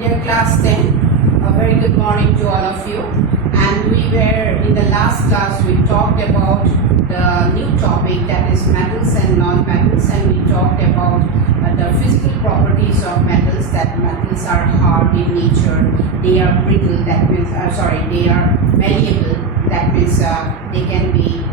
Dear class 10, a very good morning to all of you. And we were in the last class, we talked about the new topic, that is metals and non-metals, and we talked about the physical properties of metals, that metals are hard in nature, they are brittle, that means, they are malleable, that means they can be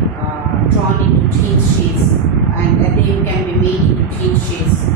drawn into thin sheets, and they can be made into thin sheets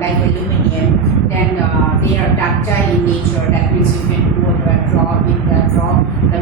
like aluminium. Then they are ductile in nature, that means you can draw the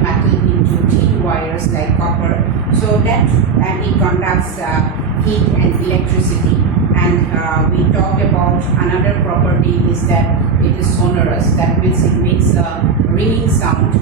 metal into thin wires like copper. So that and it conducts heat and electricity. And we talked about another property is that it is sonorous, that means it makes a ringing sound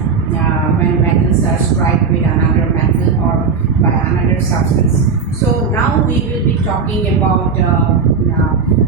when metals are struck with another metal or by another substance. So now we will be talking about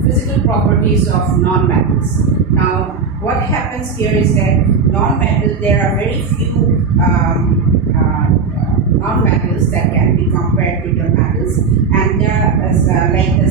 physical properties of non-metals. Now what happens here is that non-metal, there are very few non-metals that can be compared to the metals, and there is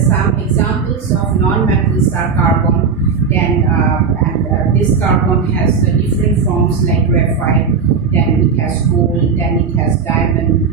some examples of non-metals are carbon, then this carbon has different forms like graphite, then it has gold, then it has diamond.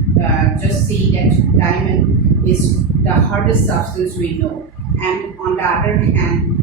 Just see that diamond is the hardest substance we know, and on the other hand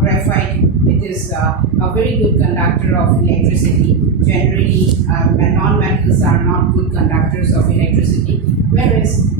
graphite, it is a very good conductor of electricity. Generally non-metals are not good conductors of electricity, whereas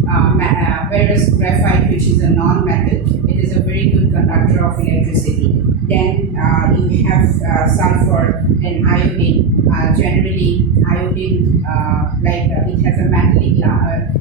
graphite, which is a non-metal, it is a very good conductor of electricity. Then you have sulfur and iodine. Generally iodine, it has a metallic,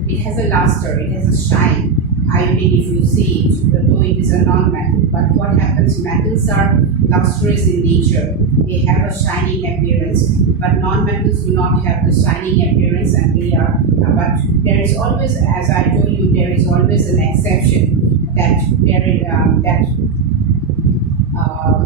it has a luster, it has a shine. Iodine, if you see it, though it is a non-metal, but what happens, metals are lustrous in nature, they have a shining appearance, but non-metals do not have the shining appearance, and they are, but there is always, as I told you, there is always an exception, that there is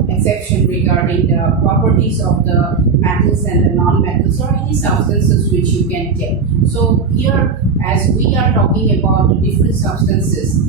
exception regarding the properties of the metals and the non-metals or any substances which you can take. So here, as we are talking about the different substances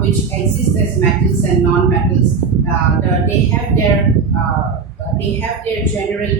which exist as metals and non-metals, they have their general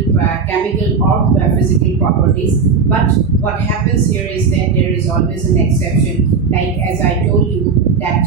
chemical or physical properties. But what happens here is that there is always an exception. Like as I told you that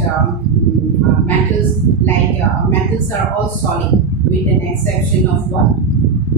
metals are all solid, with an exception of what?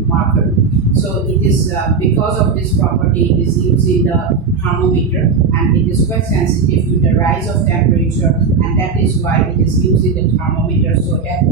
Mercury. So it is because of this property, it is used in the thermometer, and it is quite sensitive to the rise of temperature, and that is why it is used in the thermometer, so that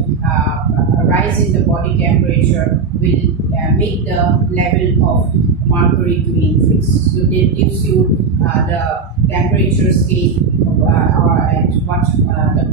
a rise in the body temperature will make the level of mercury to increase. So that gives you the temperature scale or at what the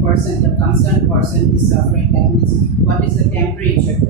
concerned person is suffering. That means what is the temperature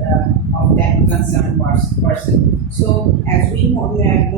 of that concerned person. So as we know that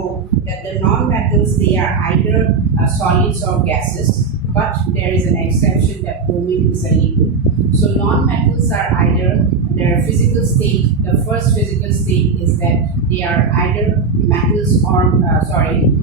the non-metals, they are either solids or gases, but there is an exception that bromine is a liquid. So non-metals are either their physical state. The first physical state is that they are either metals or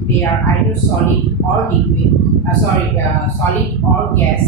they are either solid or liquid. Solid or gas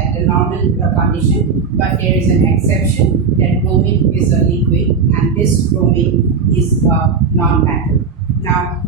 at the normal condition, but there is an exception that bromine is a liquid, and this bromine is a non-metal. Now,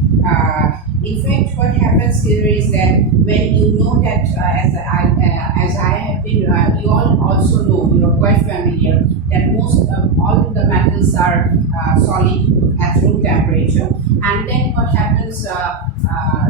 in fact, what happens here is that when you know that, as I have been, you all also know, you are quite familiar that most of all the metals are solid at room temperature, and then what happens?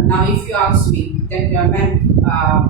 Now, if you ask me that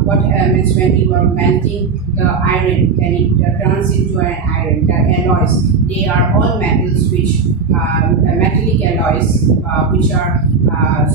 what happens when you are melting the iron, then it turns into an iron. The alloys, they are all metals, which metallic alloys, which are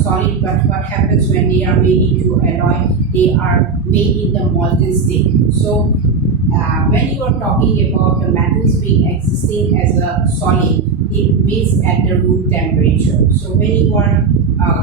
solid. But what happens when they are made into alloy? They are made in the molten state. So when you are talking about the metals being existing as a solid, it means at the room temperature. So when you are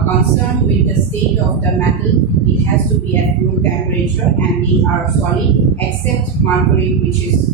concerned with the state of the metal, it has to be at room temperature, and they are solid except mercury, which is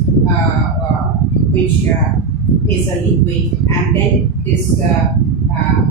a liquid, and then this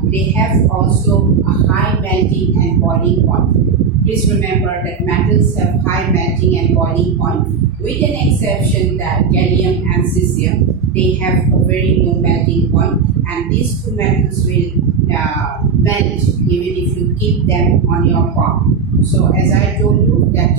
they have also a high melting and boiling point. Please remember that metals have high melting and boiling point, with an exception that gallium and cesium, they have a very low melting point, and these two metals will melt even if you keep them on your palm. So as I told you that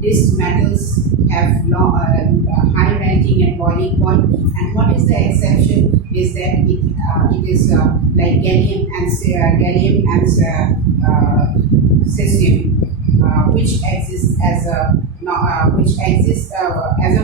these metals have high melting and boiling point, and what is the exception is that it is like gallium and cesium, which exists as a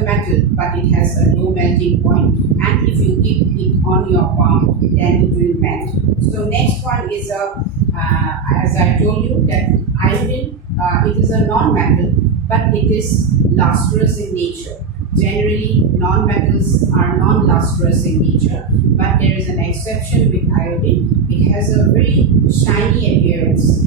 metal, but it has a low melting point, and if you keep it on your palm, then it will melt. So next one is as I told you that iodine, it is a non-metal, but it is lustrous in nature. Generally, non-metals are non-lustrous in nature, but there is an exception with iodine. It has a very shiny appearance,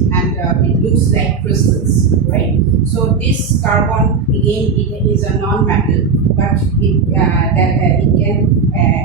and it looks like crystals, right? So this carbon, again, it is a non-metal, but it can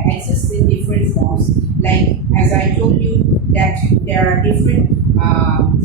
exist in different forms. Like as I told you that there are different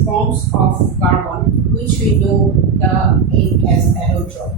forms of carbon, which we know as allotrope.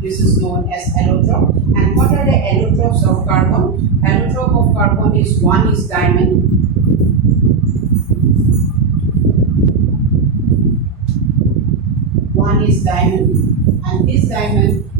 This is known as allotrope. And what are the allotropes of carbon? Allotrope of carbon is one is diamond. One is diamond, and this diamond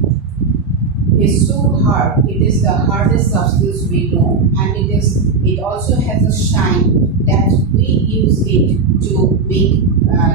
is so hard. It is the hardest substance we know, and it also has a shine that we use it to make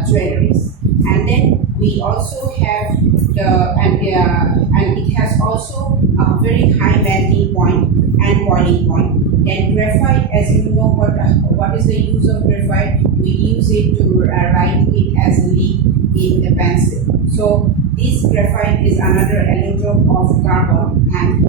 jewelries. And then we also have and it has also a very high melting point and boiling point. Then graphite, as you know, what is the use of graphite? We use it to write it as a lead in the pencil. So this graphite is another allotrope of carbon, and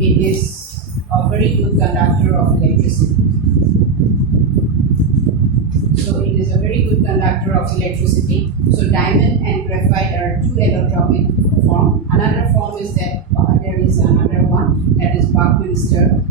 it is a very good conductor of electricity. So it is a very good conductor of electricity. So diamond and graphite are two allotropic form. Another form is that there is another one, that is Buckminster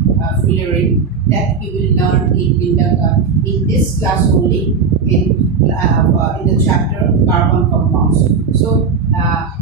fullerene, that you will learn in this class only in the chapter carbon compounds. So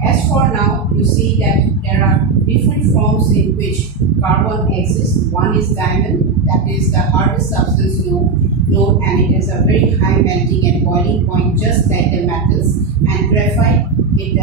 as for now, you see that there are different forms in which carbon exists. One is diamond, that is the hardest substance known, and it has a very high melting and boiling point, just like the metals. And graphite, it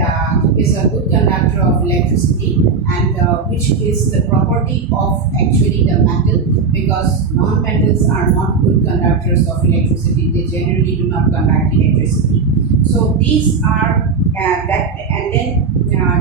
is a good conductor of electricity, and which is the property of actually the metal, because non-metals are not good conductors of electricity. They generally do not conduct electricity. So these are and then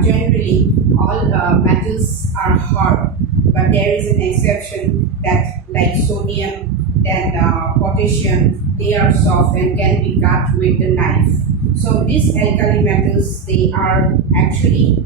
generally all metals are hard, but there is an exception that, like sodium, then potassium, they are soft and can be cut with the knife. So these alkali metals, they are actually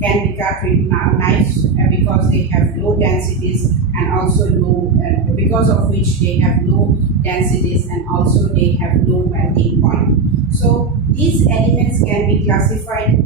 can be cut with knives because they have low densities, and also low, because of which they have low densities, and also they have low melting point. So these elements can be classified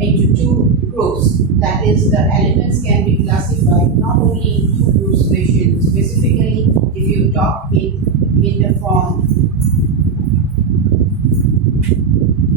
into two groups. That is, the elements can be classified not only in two groups, specifically if you talk in the form,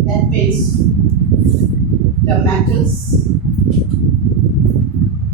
that means the metals,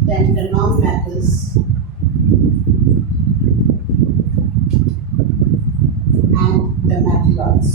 then the non-metals, and the metalloids.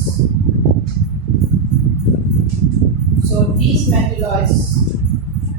So these metalloids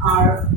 are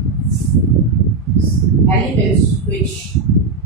elements which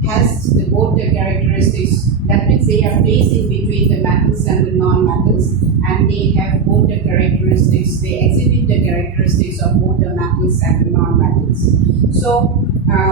has both the characteristics, that means they are placed in between the metals and the non-metals, and they have both the characteristics, they exhibit the characteristics of both the metals and the non-metals. So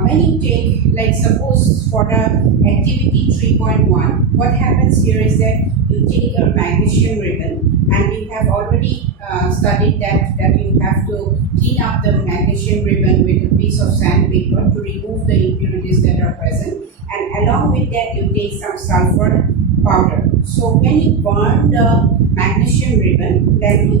when you take, like suppose for the activity 3.1, what happens here is that you take a magnesium ribbon, and you have already studied that you have to clean up the magnesium ribbon with a piece of sandpaper to remove the impurities that are present, and along with that you take some sulfur powder. So when you burn the magnesium ribbon, then you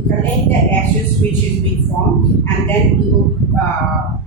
collect the ashes which is being formed, and then you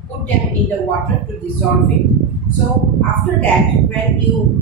put them in the water to dissolve it. So after that, when you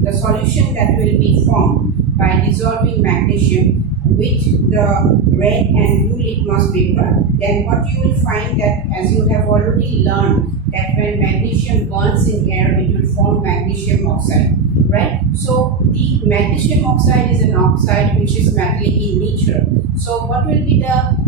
the solution that will be formed by dissolving magnesium with the red and blue litmus paper, then what you will find that, as you have already learned, that when magnesium burns in air, it will form magnesium oxide, right? So the magnesium oxide is an oxide which is metallic in nature. So what will be the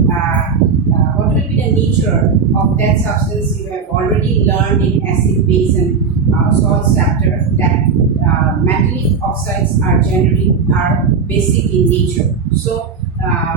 nature of that substance? You have already learned in acid, base, and salts chapter that metallic oxides are basic in nature. So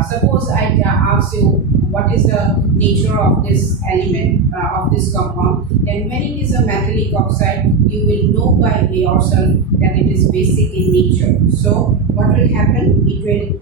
suppose I ask you what is the nature of this element, of this compound, then when it is a metallic oxide, you will know by yourself that it is basic in nature. So what will happen? It will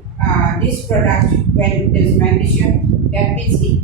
this product, when there is magnesium, that means you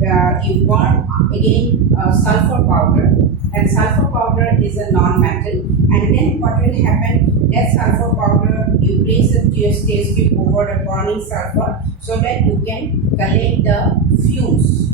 burn again sulfur powder, and sulfur powder is a non-metal, and then what will happen, that sulfur powder you place a test tube over a burning sulfur so that you can collect the fumes,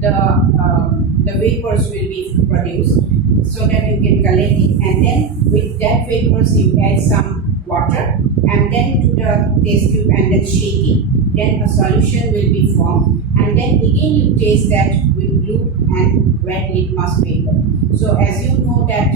the vapors will be produced, so that you can collect it, and then with that vapors you add some water and then to the test tube and then shake it, then a solution will be formed, and then again you taste that with blue and red litmus paper. So as you know that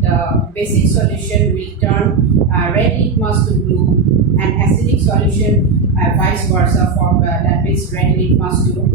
the basic solution will turn red litmus to blue, and acidic solution vice versa, for that means red litmus to blue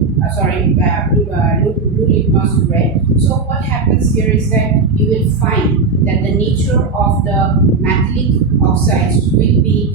litmus to red. So what happens here is that you will find that the nature of the metallic oxides will be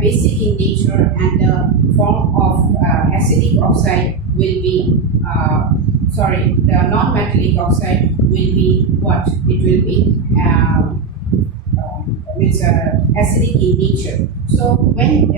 basic in nature, and the form of acidic oxide will be the non-metallic oxide will be what? It will be acidic in nature. So when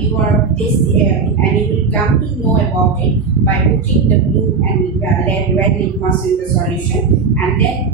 you are tasting, and you will come to know about it by putting the blue and red litmus in the solution, and then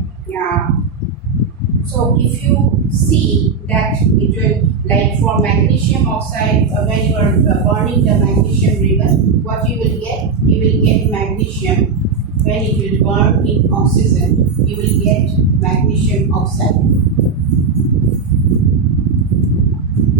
so if you see that it will, like for magnesium oxide, when you are burning the magnesium ribbon, what you will get? You will get magnesium. When it will burn in oxygen, you will get magnesium oxide,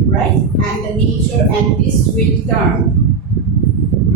right? And the nature, and this will turn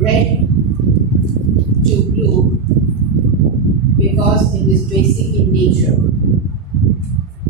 red to blue because it is basic in nature,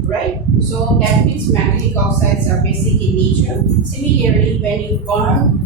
right? So that means metallic oxides are basic in nature. Similarly, when you burn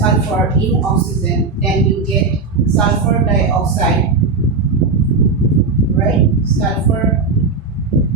sulfur in oxygen, then you get sulfur dioxide, right? Sulfur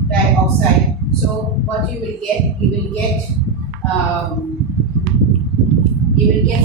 dioxide. So what you will get? You will get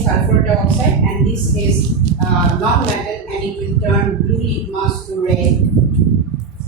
sulfur dioxide, and this is non-metal, and it will turn blue litmus to red,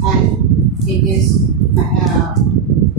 and it is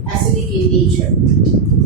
acidic in nature,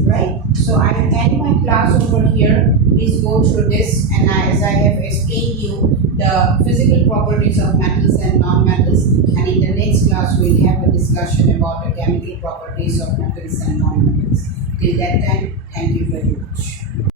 right? So I am ending my class over here. Please go through this, and as I have explained you the physical properties of metals and non-metals, and in the next class we will have a discussion about the chemical properties of metals and non-metals. Till that time, thank you very much.